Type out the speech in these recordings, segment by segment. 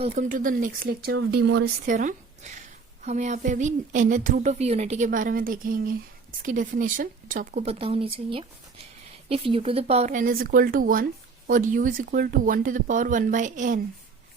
Welcome to the next lecture of De Moivre's theorem. हम यहाँ पे अभी nth रूट ऑफ यूनिटी के बारे में देखेंगे। इसकी डेफिनेशन जो आपको पता होनी चाहिए। If u to the power n is equal to 1 और u is equal to 1 to the power 1 by n,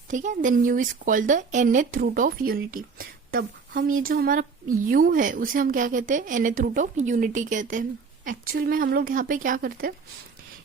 ठीक है, then u is called the nth root of unity. तब हम ये जो हमारा u है उसे हम क्या कहते हैं, nth रूट ऑफ यूनिटी कहते हैं। एक्चुअल में हम लोग यहाँ पे क्या करते हैं,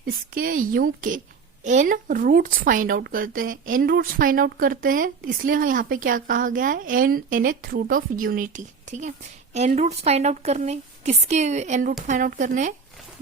इसके u के n रूट्स फाइंड आउट करते हैं। n रूट्स फाइंड आउट करते हैं, इसलिए यहाँ पे क्या कहा गया है, nth रूट ऑफ यूनिटी। ठीक है, n रूट्स फाइंड आउट करने, किसके n रूट फाइंड आउट करने हैं,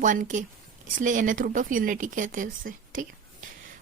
1 के, इसलिए nth रूट ऑफ यूनिटी कहते हैं उससे। ठीक है,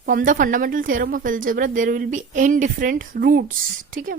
from the fundamental theorem of algebra there will be n different roots. ठीक है,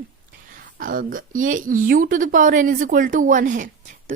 ये u to the power n is equal to 1 है, तो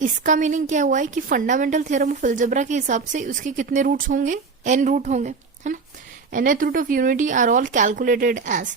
इसका मीनिंग क्या हुआ है कि फंडामेंटल थ्योरम ऑफ अलजेब्रा के हिसाब से उसके कितने रूट्स होंगे, n रूट होंगे, है ना। nth root of unity are all calculated as,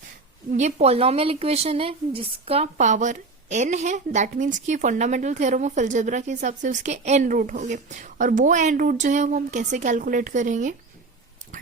ये पॉलिनोमियल इक्वेशन है जिसका पावर n है, दैट मीन्स कि फंडामेंटल थ्योरम ऑफ अलजेब्रा के हिसाब से उसके n रूट होंगे। और वो n रूट जो है वो हम कैसे कैलकुलेट करेंगे,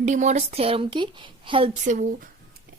डी मोरिस थ्योरम की हेल्प से वो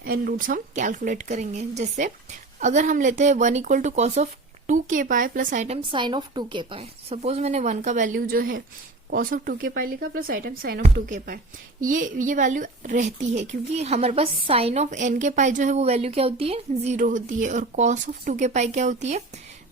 n रूट्स हम कैलकुलेट करेंगे। जैसे अगर हम लेते हैं 1 equal to cos of 2k pi plus i time sine of 2k pi. Suppose मैंने 1 का वैल्यू जो है कॉस ऑफ 2k पाई लिखा plus i time sine of 2k pi. ये वैल्यू रहती है क्योंकि हमारे पास साइन ऑफ n के पाई जो है वो वैल्यू क्या होती है, 0 होती है, और कॉस ऑफ 2k पाई क्या होती है,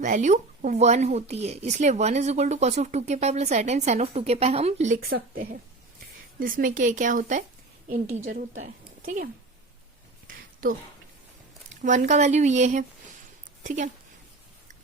वैल्यू 1 होती है। इसलिए 1 is equal to cos of 2k pi plus i time sine of 2k pi हम लिख सकते हैं, जिसमें k क्या होता है, इंटीजर होता है। ठीक है, तो 1 का वैल्यू ये है। ठीक है,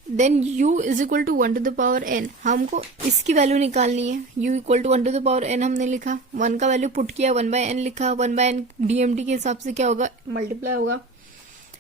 then u is equal to 1 to the power n, हमको इसकी वैल्यू निकालनी है। u equal to 1 to the power n हमने लिखा, 1 का वैल्यू पुट किया, 1 बाय n लिखा। 1 बाय n डीएमटी के हिसाब से क्या होगा, मल्टीप्लाई होगा।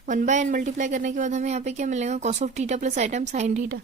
1 बाय n मल्टीप्लाई करने के बाद हमें यहाँ पे क्या मिलेगा, cos of theta plus i time sine theta.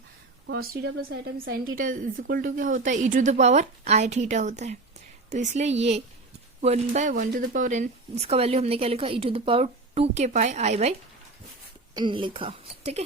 Cos theta plus i time sine theta is equal to क्या होता है, e to the power i theta होता है। तो इसलिए ये 1 by 1 to the power n, इसका वैल्यू हमने क्या लिखा, e to the power 2k pi i by n लिखा। ठीक है,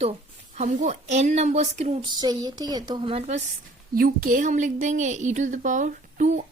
तो हमको n नंबर्स के रूट्स चाहिए। ठीक है, तो हमारे पास uk हम लिख देंगे e to the power 2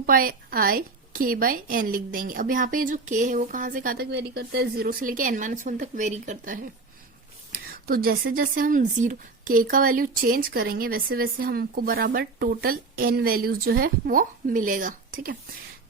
pi i k by n लिख देंगे। अब यहाँ पे जो k है वो कहाँ से कहाँ तक वेरी करता है, 0 से लेके n-1 तक वेरी करता है। तो जैसे जैसे हम k का वैल्यू चेंज करेंगे वैसे वैसे हमको बराबर टोटल n वैल्यूज जो है वो मिलेगा। ठीक है,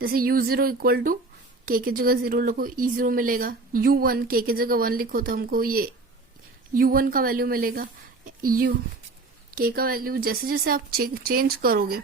जैसे u0 इक्वल टू k की जगह 0 लिखो, e0 मिलेगा। u1 k की जगह 1 लिखो तो हमको ये u1 का वैल्यू मिलेगा। k का वैल्यू जैसे जैसे आप चेंज करोगे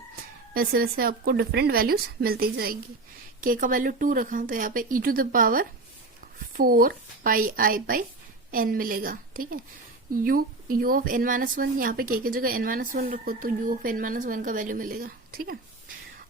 वैसे वैसे आपको डिफरेंट वैल्यूज मिलती जाएगी। k का वैल्यू 2 रखा तो यहाँ पे e to the power 4 pi i by n मिलेगा। ठीक है, u ऑफ n-1, यहाँ पे k की जगह n-1 रखो तो u ऑफ n-1 का वैल्यू मिलेगा। ठीक है,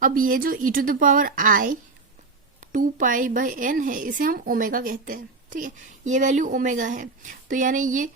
अब ये जो e to the power i 2 pi by n है इसे हम ओमेगा कहते हैं। ठीक है, ये वैल्यू ओमेगा है, तो यानी ये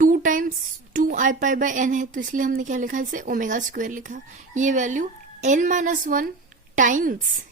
2 times 2 I pi by n है, तो इसलिए हमने क्या लिखा, इसे ओमेगा स्क्वायर लिखा। ये value n-1 times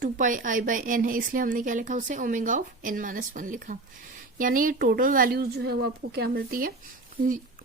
2 pi i by n है, इसलिए हमने क्या लिखा, उसे ओमेगा ऑफ n-1 लिखा। यानी ये टोटल वैल्यूज जो है वो आपको क्या मिलती है,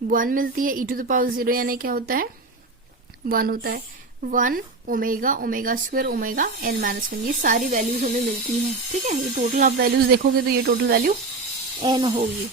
1 मिलती है, e टू द पावर 0 यानी क्या होता है, 1 होता है। 1 ओमेगा स्क्वायर ओमेगा n-1, ये सारी वैल्यूज हमें मिलती हैं। ठीक है, ये टोटल आप वैल्यूज देखोगे तो ये टोटल वैल्यू n होगी।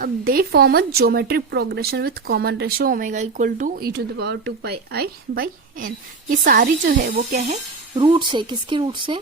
अब they form a geometric progression with common ratio omega equal to e to the power 2 pi i by n। ये सारी जो है वो क्या है, रूट्स है, किसके रूट्स है,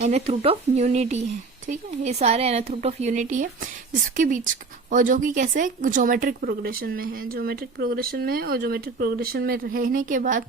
nth रूट ऑफ यूनिटी है। ठीक है, ये सारे nth रूट ऑफ यूनिटी है जिसके बीच, और जो कि कैसे ज्योमेट्रिक प्रोग्रेशन में है, ज्योमेट्रिक प्रोग्रेशन में है, और ज्योमेट्रिक प्रोग्रेशन में रहने के बाद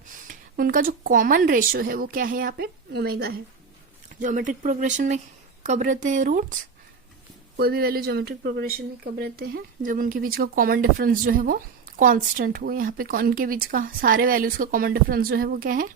उनका जो कॉमन रेशियो है वो क्या है, यहाँ पे ओमेगा है। ज्योमेट्रिक प्रोग्रेशन में कब रहते हैं रूट्स, कोई भी वैल्यू ज्योमेट्रिक प्रोग्रेशन में कब रहते हैं, जब उनके बीच का कॉमन डिफरेंस जो है वो कांस्टेंट हो। यहाँ पे उनके बीच का सारे वैल्यूज का कॉमन डिफरेंस जो है वो क्या है,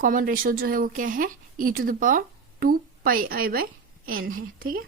कॉमन रेशियो जो है वो क्या है, e to the power 2 pi i by n है। ठीक है,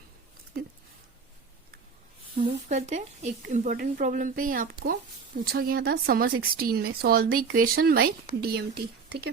मूव करते हैं एक इम्पोर्टेंट प्रॉब्लम पे। आपको पूछा गया था समर 16 में, solve the equation by DMT. ठीक है,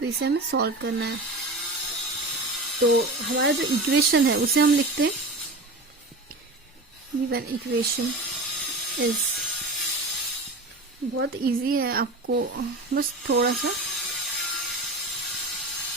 तो इसे हमें सॉल्व करना है। तो हमारा जो इक्वेशन है उसे हम लिखते हैं, गिवन इक्वेशन इज, बहुत इजी है, आपको बस थोड़ा सा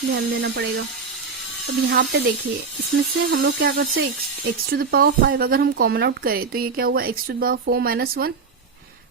ध्यान देना पड़ेगा। अब यहाँ पे देखिए, इसमें से हम लोग क्या कर सकते, एक्स टू द पावर 5 अगर हम कॉमन आउट करें तो ये क्या हुआ, x to the power 4 minus 1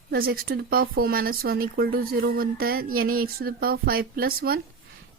plus x to the power 4 minus 1 equal to 0 बनता है, यानी x to the power 5 plus 1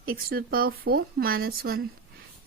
x to the power 4 minus 1,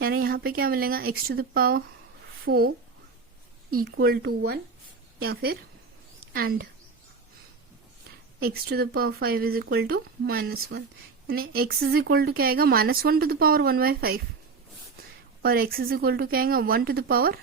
यानी यहाँ पे क्या मिलेगा, x to the power 4 equal to 1, या फिर and x to the power 5 is equal to minus 1, यानी एक्स इज इक्वल टू क्या आएगा, माइनस 1 टू द पावर 1/5 और x इज इक्वल टू क्या आएगा, 1 टू द पावर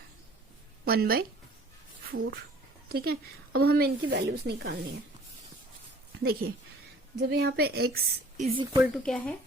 1/4। ठीक है, अब हमें इनकी वैल्यूज निकालनी है। देखिए, जब यहाँ पे x इज इक्वल टू क्या है,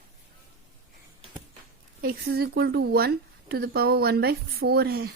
x is equal to 1 to the power 1/4 है,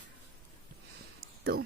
तो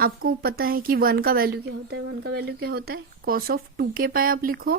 आपको पता है कि 1 का वैल्यू क्या होता है, 1 का वैल्यू क्या होता है, cos ऑफ 2k पाई आप लिखो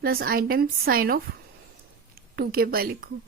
plus i times sine of 2k पाई लिखो,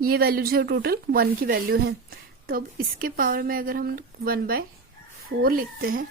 ये वैल्यू जो है टोटल 1 की वैल्यू है। तो अब इसके पावर में अगर हम 1/4 लिखते हैं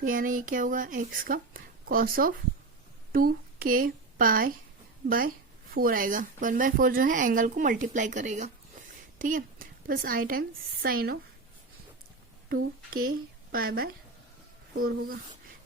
तो यानी ये क्या होगा, x का cos of 2k pi by 4 आएगा, 1/4 जो है एंगल को मल्टीप्लाई करेगा, ठीक है, plus i times sine of 2k pi by 4 होगा,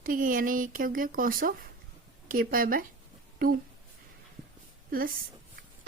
ठीक है, यानी ये क्या हो गया, cos of k pi by 2 plus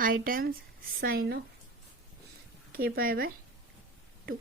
i times sine of k pi by 2,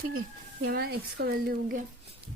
ठीक है, ये हमारा x का वैल्यू हो गया।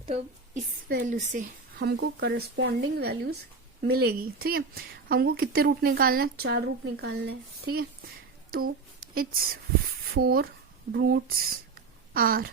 तो इस वैल्यू से हमको करस्पॉन्डिंग वैल्यूज मिलेगी, ठीक है। हमको कितने रूट निकालना है, 4 रूट निकालना है, ठीक है। तो इट्स 4 रूट्स आर,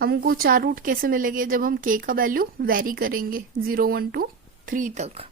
हमको 4 रूट कैसे मिलेंगे, जब हम k का वैल्यू वेरी करेंगे 0 1 2 3 तक,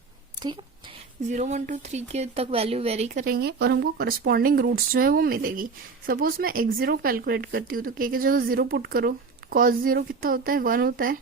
ठीक है, 0 1 2 3 के तक वैल्यू वेरी करेंगे और हमको करस्पॉन्डिंग रूट्स जो है वो मिलेगी। सपोज मैं x0 कैलकुलेट करती हूँ तो k की जगह 0 पुट करो, cos 0 कितना होता है, 1 होता है,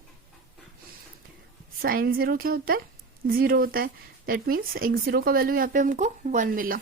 sin 0 क्या होता है, 0 होता है, दैट मीन्स x0 का वैल्यू यहाँ पे हमको 1 मिला,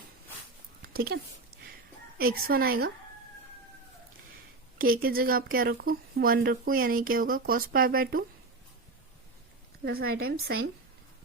ठीक है। x1 आएगा, k की जगह आप क्या रखो, 1 रखो, यानी क्या होगा, cos pi by 2 plus i time sine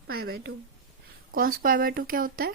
pi by 2, cos pi by 2 क्या होता है,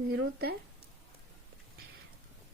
0 होता है,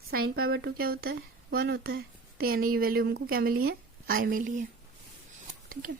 साइन पाई बाय 2 क्या होता है, 1 होता है, तो यानी ये वैल्यू हमको क्या मिली है, i मिली है, ठीक है।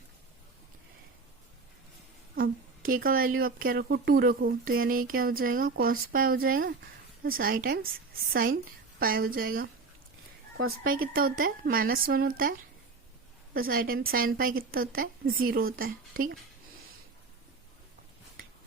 अब k का वैल्यू आप क्या रखो, 2 रखो, तो यानी ये क्या हो जाएगा, cos पाई हो जाएगा plus i times sine pi हो जाएगा, cos पाई कितना होता है, -1 होता है, plus i times sign pi कितना होता है, 0 होता है, ठीक है।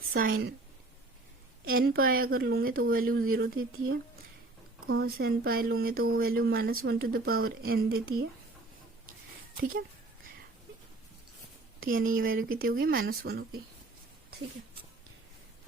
साइन n पाई अगर लूंगे तो वैल्यू 0 देती है, cos n पाई लूंगे तो वो value -1 to the power n देती है, ठीक है। तो यानी ये वैल्यू कितनी होगी, -1 होगी, ठीक है।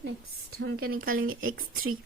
नेक्स्ट हम क्या निकालेंगे, x3,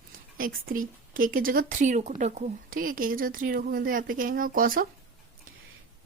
k की जगह 3 रखो, ठीक है, k की जगह 3 रखोगे तो यहाँ पे क्या आएगा, cos of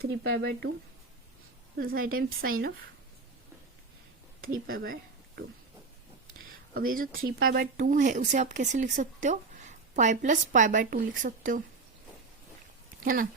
3 pi by 2 plus i time sine of 3 pi by 2। अब ये जो 3 पाई बाय 2 है उसे आप कैसे लिख सकते हो, पाई प्लस पाई बाय 2 लिख सकते हो, है ना।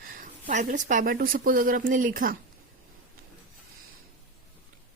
Pi plus pi by 2 suppose अगर आपने लिखा,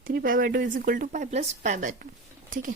3 pi by 2 is equal to pi plus pi by 2, ठीक है।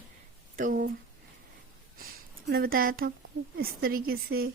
तो मैंने बताया था आपको इस तरीके से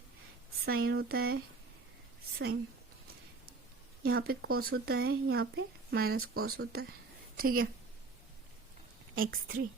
साइन होता है, साइन यहाँ पे कॉस होता है, यहाँ पे माइनस कॉस होता है, ठीक है। x3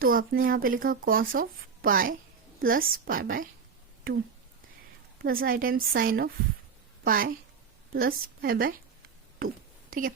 तो आपने यहाँ पे लिखा cos of pi plus pi by 2 plus i times sine of pi plus pi by 2, ठीक है।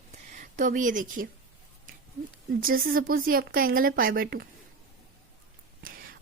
तो अभी ये देखिए, जैसे सपोज ये आपका एंगल है पाई बाय 2,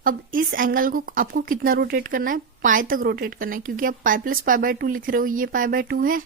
अब इस एंगल को आपको कितना रोटेट करना है, पाई तक रोटेट करना है, क्योंकि आप पाई प्लस पाई बाय 2 लिख रहे हो, ये पाई बाय 2 है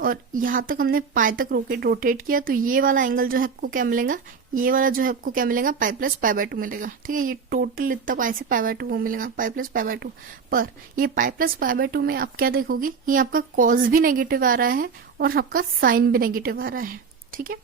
और यहाँ तक हमने पाई तक रोटेट किया, तो ये वाला एंगल जो है आपको क्या मिलेगा, ये वाला जो है आपको क्या मिलेगा, पाई प्लस पाई बाय 2 मिलेगा, ठीक है। ये टोटल इतना पाई से पाई बाय 2 वो मिलेगा, पाई प्लस पाई बाय 2, पर ये पाई प्लस पाई बाय 2 में आप क्या देखोगे, ये आपका कॉस भी नेगेटिव आ रहा है और आपका साइन भी नेगेटिव आ रहा है, ठीक है।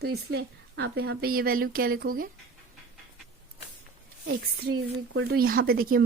तो इसलिए आप यहाँ पे ये वैल्यू क्या लिखोगे, x3 इज इक्वल टू, यहाँ पे देखिए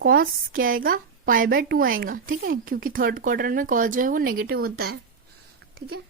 कॉस क्या आएगा, पाई बाय 2 आएगा, ठीक है, क्योंकि थर्ड क्वाड्रेंट में कॉस जो है वो नेगेटिव होता है, ठीक है।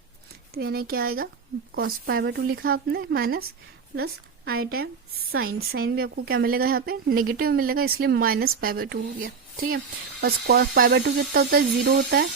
तो यानी क्या आएगा, कॉस पाई बाय 2 लिखा आपने minus plus i time sign, sign भी आपको क्या मिलेगा यहाँ पे नेगेटिव मिलेगा, इसलिए माइनस पाई बाय 2 हो गया। ठीक है, बस कॉस पाई बाय 2 कितना होता है 0 होता है,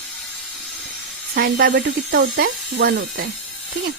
साइन पाई बाय 2 कितना होता है 1 होता है। ठीक है,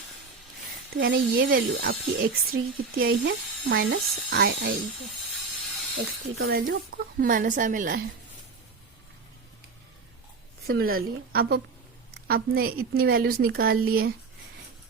तो यानी ये वैल्यू आपकी x3 की कितनी आई है माइनस आई आई है, x3 का वैल्यू आपको माइनस आई मिला है। सिमिलरली आपने इतनी वैल्यूज निकाल ली है,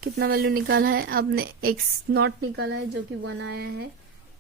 कितना वैल्यू निकाला है आपने, x0 निकाला है जो कि 1 आया है,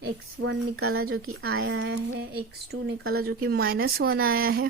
x1 निकाला जो कि आया है, x2 निकाला जो कि -1 आया है,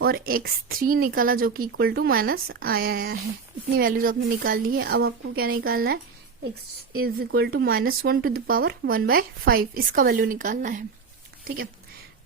और x3 निकाला जो कि इक्वल टू माइनस आया है। इतनी वैल्यूज आपने निकाल ली है। अब आपको क्या निकालना है, x is equal to -1 to the power 1/5, इसका वैल्यू निकालना है। ठीक है,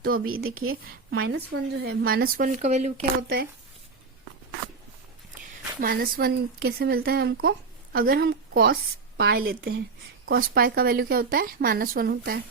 तो अभी देखिए -1 जो है, -1 का वैल्यू क्या होता है, -1 कैसे मिलता है हमको, अगर हम cos पाई लेते हैं, cos पाई का वैल्यू क्या होता है -1 होता है,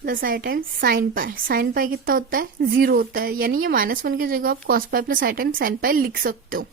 plus i time sine pi, sine pi कितना होता है 0 होता है, यानी ये -1 की जगह आप cos pi plus i time sine पाई लिख सकते हो।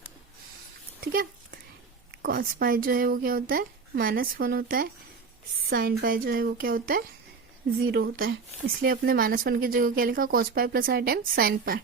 ठीक है, cos पाई जो है वो क्या होता है -1 होता है, साइन पाई जो है वो क्या होता है 0 होता है, इसलिए अपने -1 की जगह क्या लिखा cos pi plus i time sine पाई।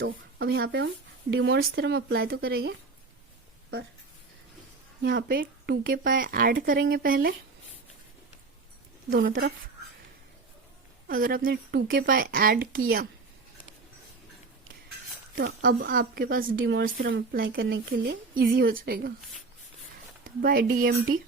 तो अब यहाँ पे हम डी मोरिस थ्योरम अप्लाई तो करेंगे, पर यहाँ पे 2 के पाई ऐड करेंगे पहले दोनों तरफ। अगर आपने 2 के पाई ऐड किया तो अब आपके पास डी मोरिस थ्योरम अप्लाई करने के लिए इजी हो जाएगा। तो बाय डीएमटी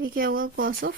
ये क्या होगा, cos of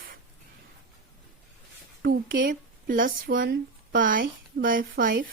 2k plus 1 pi by 5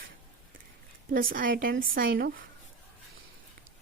plus i time sine of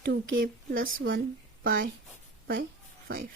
2k plus 1 pi by 5।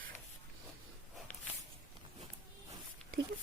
ठीक है,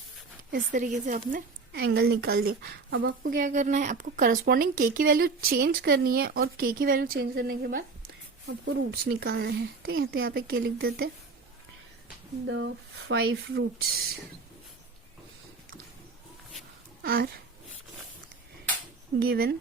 इस तरीके से आपने एंगल निकाल दिया। अब आपको क्या करना है, आपको करस्पॉन्डिंग k की वैल्यू चेंज करनी है, और k की वैल्यू चेंज करने के बाद आपको रूट्स निकालने हैं। ठीक है, तो यहाँ पे k लिख देते हैं, the 5 roots are given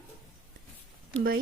by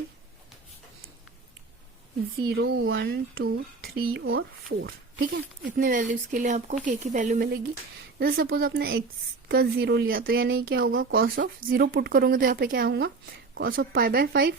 0, 1, 2, 3 और 4। ठीक है, इतने वैल्यूज के लिए आपको k की वैल्यू मिलेगी। जैसे सपोज आपने x का 0 लिया, तो यानी क्या होगा, cos ऑफ 0 पुट करोगे तो यहाँ पे क्या होगा, cos of pi by 5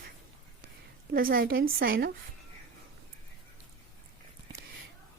plus i time sine of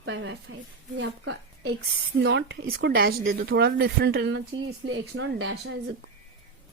pi by 5। ये आपका x0, इसको डैश दे दो, थोड़ा डिफरेंट रहना चाहिए, इसलिए x0 डैश है,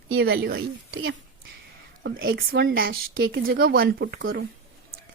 ये वैल्यू आई है। ठीक है, अब x1 डैश k की जगह 1 पुट करो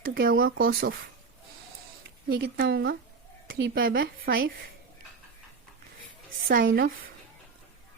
तो क्या होगा, cos ऑफ ये कितना होगा 3 pi by 5 sine of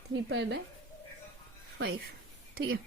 3 pi by 5। ठीक है,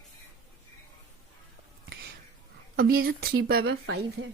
अब ये जो 3 पाई बाय 5 है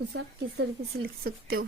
उसे आप किस तरीके से लिख सकते हो,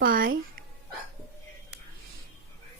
पाई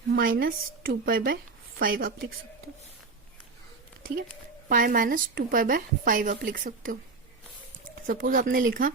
-2 पाई बाय 5 आप लिख सकते हो। ठीक है, पाई -2 पाई बाय 5 आप लिख सकते हो। सपोज आपने लिखा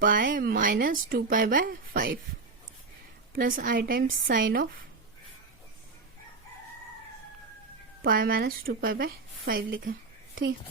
pi -2 pi by 5 plus i time sine of pi -2 pi by 5 लिखा। ठीक है,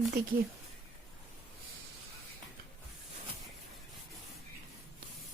देखिए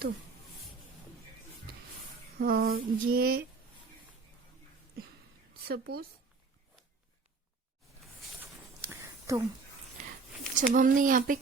तो ये सपोज, तो जब हमने यहाँ पे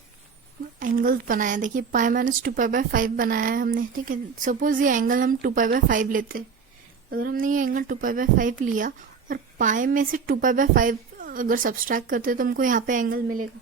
एंगल बनाया, देखिए पाई -2 पाई बाय 5 बनाया है हमने। ठीक है, सपोज ये एंगल हम 2 पाई बाय 5 लेते हैं, अगर हमने ये एंगल 2 पाई बाय 5 लिया और पाई में से 2 पाई बाय 5 अगर सब्सट्रैक्ट करते हैं तो हमको यहाँ पे एंगल मिलेगा।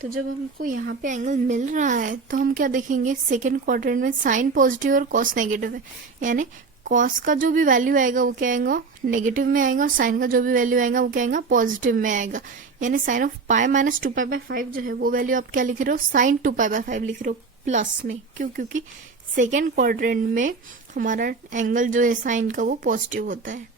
तो जब हमको यहाँ पे एंगल मिल रहा है तो हम क्या देखेंगे, सेकेंड क्वाड्रेंट में साइन पॉजिटिव और कॉस नेगेटिव है, यानी कॉस का जो भी वैल्यू आएगा वो क्या आएगा नेगेटिव में आएगा, और साइन का जो भी वैल्यू आएगा वो क्या आएगा पॉजिटिव में आएगा। यानी sine of pi -2 pi by 5 जो है वो वैल्यू आप क्या लिख रहे हो, साइन 2 पाई बाय 5 लिख रहे हो प्लस में। क्यों, क्योंकि सेकेंड क्वाड्रेंट में हमारा एंगल जो है साइन का वो पॉजिटिव होता है,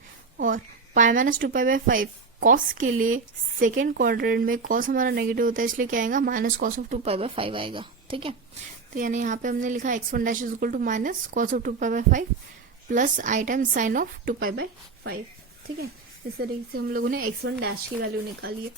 और पाई -2 पाई बाय 5 कॉस के लिए सेकेंड क्वाड्रेंट में कॉस हमारा नेगेटिव होता है, इसलिए क्या आएगा -cos ऑफ 2 पाई बाय 5 आएगा। ठीक है, तो यानी यहाँ पे हमने लिखा x1 dash is equal to -cos of 2 pi by 5 plus i time sine of 2 pi by 5। ठीक है, इस तरीके से हम लोगों ने x1 डैश की वैल्यू निकाली है।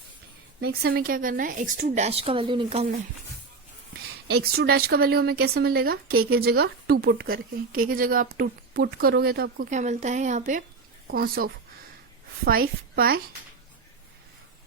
नेक्स्ट हमें क्या करना है, x2 डैश का वैल्यू निकालना है। x2 डैश का वैल्यू हमें कैसे मिलेगा, k के जगह 2 पुट करके। k के जगह आप 2 पुट करोगे तो आपको क्या मिलता है यहाँ पे, cos of 5 pi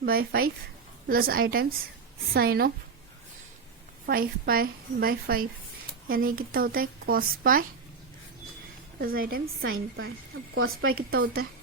by 5 plus i times sine of 5 pi by 5, यानी कितना होता है cos pi plus i times sine pi. अब cos पाई कितना होता है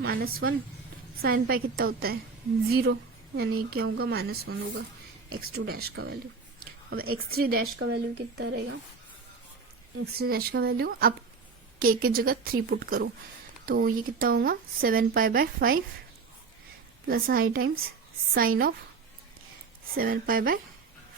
-1, साइन पाई कितना होता है 0, यानी क्या होगा -1 होगा x2 डैश का वैल्यू। अब x3 डैश का वैल्यू कितना रहेगा, x3 डैश का वैल्यू आप k के जगह 3 पुट करो तो ये कितना होगा 7 पाई by 5 plus i times sine of 7 pi by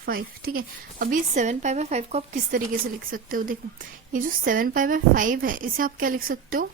5। ठीक है, अब ये 7 पाई बाय 5 को आप किस तरीके से लिख सकते हो, देखो ये जो 7 पाई बाय 5 है इसे आप क्या लिख सकते हो,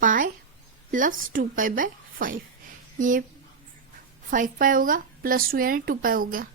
पाई प्लस 2 पाई बाय 5। ये 5 पाई होगा प्लस 2 यानी 2 पाई हो गया,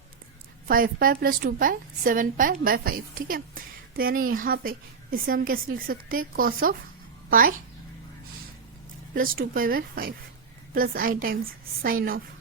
5 pi plus 2 pi 7 pi by 5। ठीक है, तो यानी यहाँ पे इसे हम कैसे लिख सकते हैं, cos of pi plus 2 pi by 5 plus i times sine of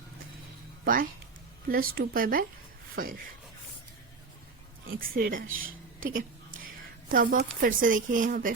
pi plus 2 pi by 5 x3 dash. ठीक है, तो अब आप फिर से देखिए यहाँ पे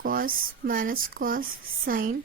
cos minus cos sine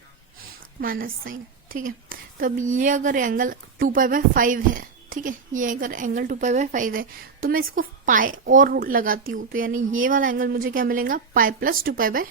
minus sine. ठीक है, तो अब ये अगर एंगल 2 पाई बाय 5 है, ठीक है, ये अगर एंगल 2 पाई बाय 5 है तो मैं इसको पाई और लगाती हूँ तो यानी ये वाला एंगल मुझे क्या मिलेगा, पाई प्लस 2 पाई बाय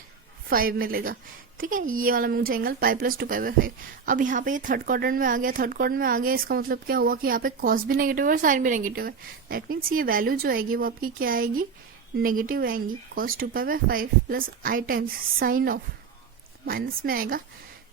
5 मिलेगा। ठीक है, ये वाला मुझे angle pi plus 2 pi by 5। अब यहाँ पे ये थर्ड क्वाड्रेंट में आ गया, थर्ड क्वाड्रेंट में आ गया, इसका मतलब क्या हुआ कि यहाँ पे कॉस भी नेगेटिव है और साइन भी नेगेटिव है। दैट मीन्स ये वैल्यू जो आएगी वो आपकी क्या आएगी, नेगेटिव आएंगी। Cos 2 pi by 5 plus i times sine of, minus में आएगा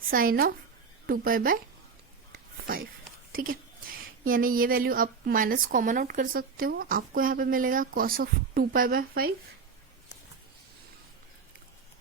साइन ऑफ 2 पाई बाय 5। ठीक है, यानी ये वैल्यू आप माइनस कॉमन आउट कर सकते हो, आपको यहाँ पे मिलेगा cos of 2 pi by 5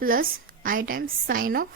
plus i times sine of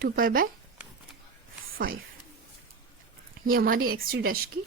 2 pi by 5। ये हमारी x3 डैश की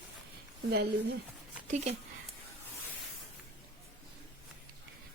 वैल्यू है। ठीक है,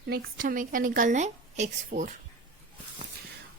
नेक्स्ट हमें क्या निकालना है, x4।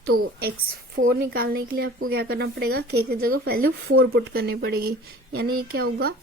तो x4 निकालने के लिए आपको क्या करना पड़ेगा, k की जगह वैल्यू 4 पुट करनी पड़ेगी, यानी ये क्या होगा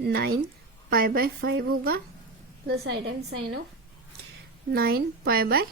9 पाई बाय 5 होगा plus i time sine of 9 pi by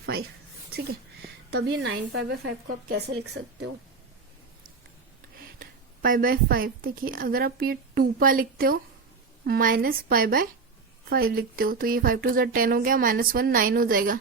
5। ठीक है, तो अब ये 9 पाई बाय 5 को आप कैसे लिख सकते हो, पाई बाय 5, देखिए अगर आप ये 2 पाई लिखते हो माइनस पाई बाय 5 लिखते हो तो ये 5 2 10 हो गया, -1 9 हो जाएगा,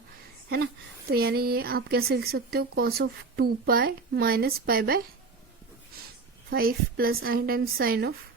है ना। तो यानी ये आप कैसे लिख सकते हो, cos of 2 pi minus pi by 5 plus i times sine of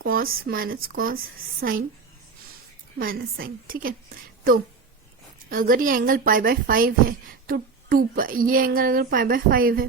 cos minus cos sine minus sine. ठीक है, तो अगर ये एंगल पाई बाय 5 है तो 2 पाई, ये एंगल अगर पाई बाय 5 है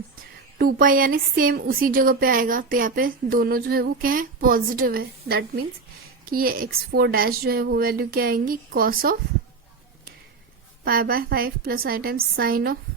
2 पाई यानी सेम उसी जगह पे आएगा, तो यहाँ पे दोनों जो है वो क्या है, पॉजिटिव है। दैट मीन्स कि ये x4 डैश जो है वो वैल्यू क्या आएंगी, cos of pi by 5 plus i times sine of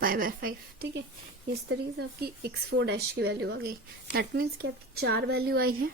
pi by 5। ठीक है, इस तरीके से आपकी x4 डैश की वैल्यू आ गई। दैट मीन्स कि आपकी 4 वैल्यू आई है।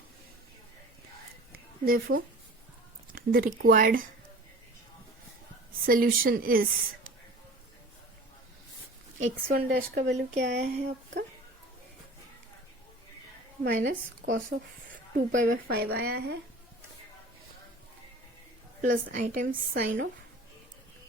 Therefore, the required solution is x1 dash का वैल्यू क्या आया है आपका, minus cos of 2 pi by 5 आया है plus i times sine of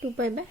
2 pi by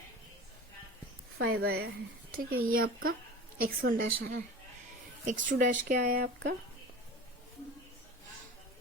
5 आया है। ठीक है, ये आपका x1 डैश आया है। x2 डैश क्या आया आपका,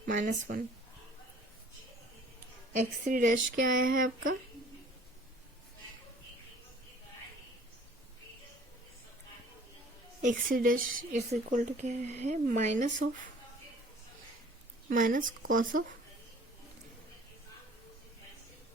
-1। x3 डैश क्या आया है आपका, x3 dash is equal to क्या है, minus cos of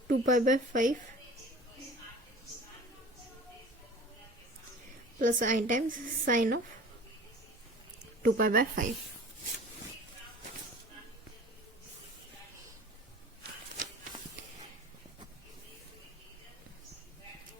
2 pi by 5 plus i times sine of 2 pi by 5।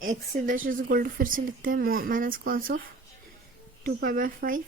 x dash is equal to फिर से लिखते हैं minus cos of 2 pi by 5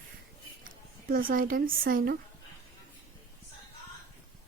plus i times sine of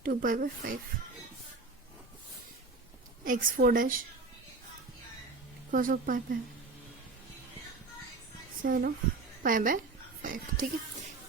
2 pi by 5। x4 dash cos of pi by sin of pi by 5। ठीक है,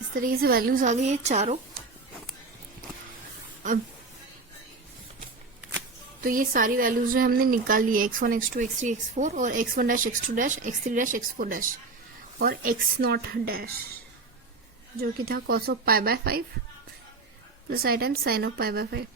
इस तरीके से values आ गई है चारों। अब तो ये सारी वैल्यूज जो हमने निकाल ली है x1 x2 x3 x4 और x1 dash x2 dash x3 dash x4 dash और x0 डैश जो कि था cos of pi by 5 plus i time sine of pi by 5।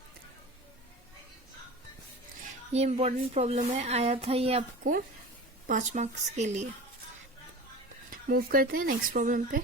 ये इंपॉर्टेंट प्रॉब्लम है, आया था ये आपको 5 मार्क्स के लिए। मूव करते हैं नेक्स्ट प्रॉब्लम पे।